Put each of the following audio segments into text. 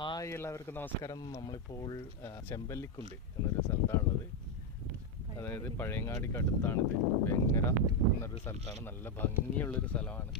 Hi, എല്ലാവർക്കും നമസ്കാരം. നമ്മളിപ്പോൾ ചെമ്പല്ലിക്കുണ്ട് എന്നൊരു സ്ഥലത്താണുള്ളത്. അതായത് പഴയങ്ങാടിക്ക് അടുത്താണിത്. വെങ്ങര എന്നൊരു സ്ഥലത്താണ്. നല്ല ഭംഗിയുള്ളൊരു സ്ഥലമാണ്.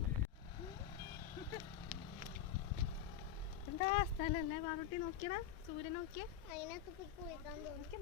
എന്താ സ്ഥലല്ലേ പാറുട്ടി, നോക്കിയടാ സൂര്യൻ നോക്കിയേ.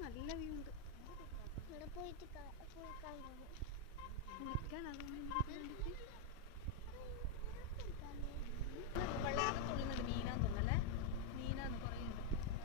നല്ല വ്യൂ ഉണ്ട്.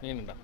മീനുണ്ടോ?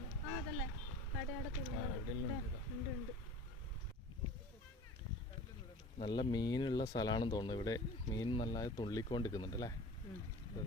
നല്ല മീനുള്ള സ്ഥലമാണെന്ന് തോന്നുന്നു. ഇവിടെ മീൻ നല്ലതായി തുള്ളിക്കൊണ്ടിരിക്കുന്നുണ്ട് അല്ലേ?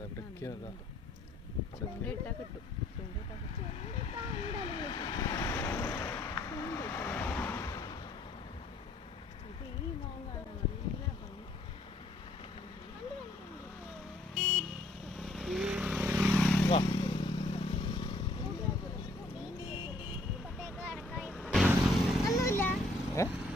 എവിടേക്കാ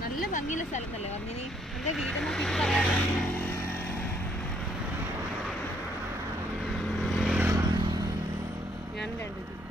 നല്ല ഭംഗിയുള്ള സ്ഥലത്തല്ലേ പറഞ്ഞിനി? എന്റെ വീട് നോക്കിയിട്ട് പറയാം. ഞാൻ കണ്ടത്